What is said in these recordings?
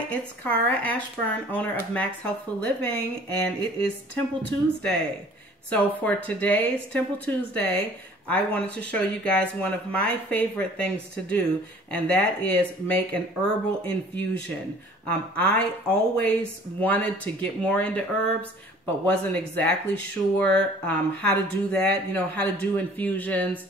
Hi, it's Cara Ashburn, owner of Max Healthful Living, and it is Temple Tuesday. So for today's Temple Tuesday, I wanted to show you guys one of my favorite things to do, and that is make an herbal infusion. I always wanted to get more into herbs, but wasn't exactly sure how to do that, how to do infusions.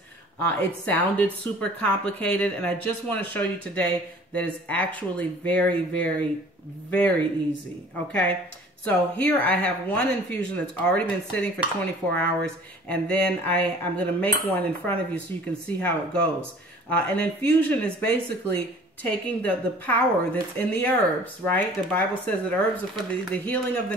It sounded super complicated, and I just want to show you today that it's actually very, very, very easy, okay? So here I have one infusion that's already been sitting for 24 hours, and then I'm gonna make one in front of you so you can see how it goes. An infusion is basically taking the power that's in the herbs, right? The Bible says that herbs are for the healing of the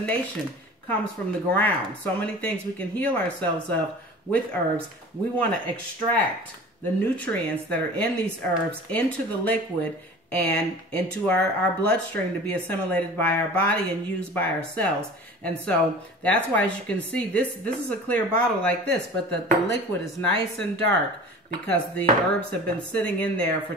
nation, comes from the ground. So many things we can heal ourselves of with herbs. We wanna extract the nutrients that are in these herbs into the liquid and into our bloodstream to be assimilated by our body and used by our cells. And so that's why, as you can see, this is a clear bottle like this, but the liquid is nice and dark because the herbs have been sitting in there for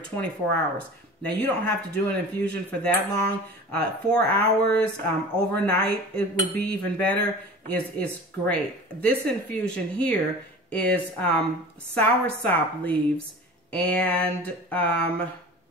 24 hours. Now, you don't have to do an infusion for that long. 4 hours overnight, it would be even better, is great. This infusion here is soursop leaves and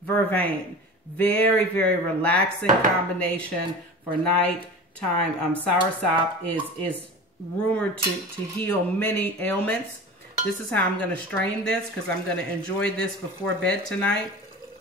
vervain. Very, very relaxing combination for nighttime. Soursop is rumored to heal many ailments. This is how I'm going to strain this because I'm going to enjoy this before bed tonight.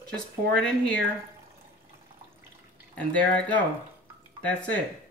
Just pour it in here, and there I go. That's it.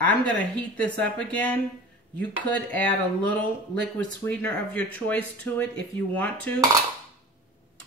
I'm going to heat this up again. You could add a little liquid sweetener of your choice to it if you want to,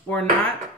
or not.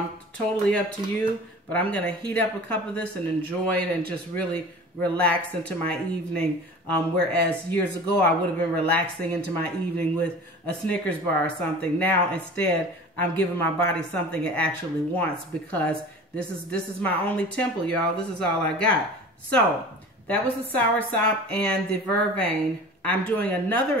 Totally up to you, but I'm gonna heat up a cup of this and enjoy it and just really relax into my evening. Whereas years ago, I would have been relaxing into my evening with a Snickers bar or something. Now, instead, I'm giving my body something it actually wants because this is my only temple, y'all. This is all I got. So that was the soursop and the vervain. I'm doing another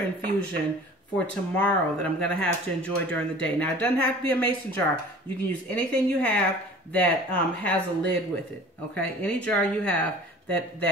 infusion for tomorrow that I'm going to have to enjoy during the day. Now, it doesn't have to be a mason jar. You can use anything you have that has a lid with it, okay? Any jar you have that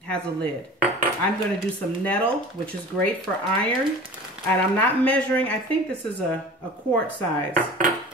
has a lid. I'm going to do some nettle, which is great for iron. And I'm not measuring. I think this is a quart size.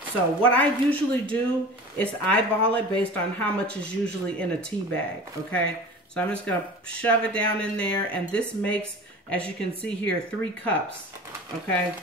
So what I usually do is eyeball it based on how much is usually in a tea bag, okay? So I'm just going to shove it down in there, and this makes, as you can see here, 3 cups, okay?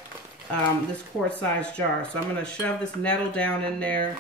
This quart-sized jar. So I'm going to shove this nettle down in there.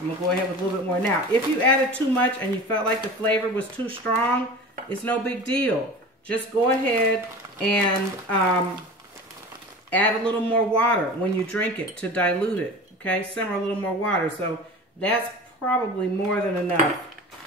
I'm going to go ahead with a little bit more. Now, if you added too much and you felt like the flavor was too strong, it's no big deal. Just go ahead and add a little more water when you drink it to dilute it, okay? Simmer a little more water. So that's probably more than enough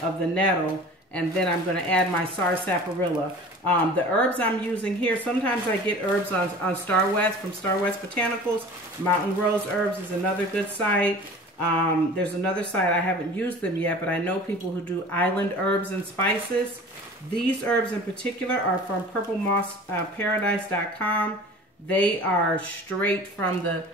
of the nettle. And then I'm going to add my sarsaparilla. The herbs I'm using here, sometimes I get herbs on Star West, from Star West Botanicals. Mountain Rose Herbs is another good site. There's another site, I haven't used them yet, but I know people who do island herbs and spices. These herbs in particular are from purplemosparadise.com. They are straight from the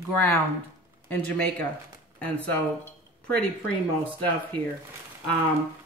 ground in Jamaica. And so pretty primo stuff here.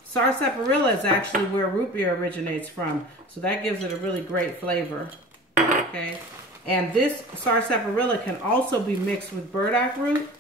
Sarsaparilla is actually where root beer originates from, so that gives it a really great flavor, okay? And this sarsaparilla can also be mixed with burdock root.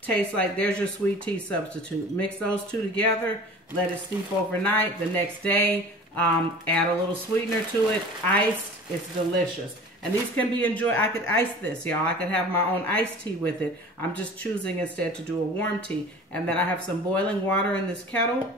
Tastes like there's your sweet tea substitute. Mix those two together, let it steep overnight. The next day, add a little sweetener to it, iced. It's delicious. And these can be enjoyed. I could ice this, y'all. I could have my own iced tea with it. I'm just choosing instead to do a warm tea. And then I have some boiling water in this kettle.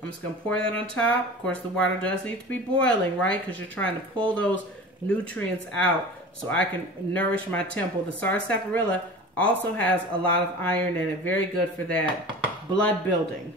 I'm just going to pour that on top. Of course, the water does need to be boiling, right? Because you're trying to pull those nutrients out so I can nourish my temple. The sarsaparilla also has a lot of iron in it. Very good for that. Blood building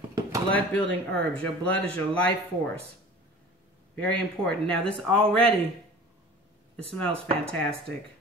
herbs. Your blood is your life force. Very important. Now, this already, it smells fantastic.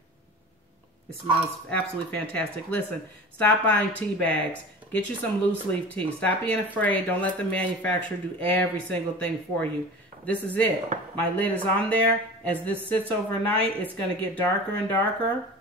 It smells absolutely fantastic. Listen, stop buying tea bags. Get you some loose leaf tea. Stop being afraid. Don't let the manufacturer do every single thing for you. This is it. My lid is on there. As this sits overnight, it's going to get darker and darker.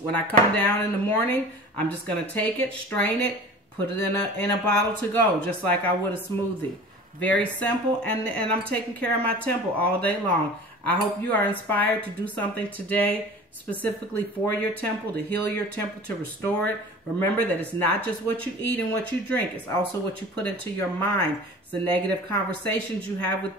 When I come down in the morning, I'm just going to take it, strain it, put it in a bottle to go, just like I would a smoothie. Very simple, and I'm taking care of my temple all day long. I hope you are inspired to do something today specifically for your temple, to heal your temple, to restore it. Remember that it's not just what you eat and what you drink. It's also what you put into your mind. It's the negative conversations you have with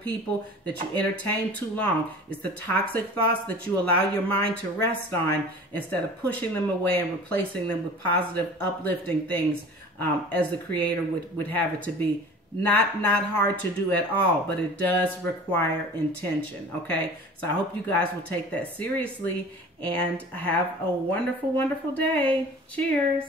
people that you entertain too long. It's the toxic thoughts that you allow your mind to rest on instead of pushing them away and replacing them with positive, uplifting things as the Creator would have it to be. Not hard to do at all, but it does require intention, okay? So I hope you guys will take that seriously and have a wonderful, wonderful day. Cheers.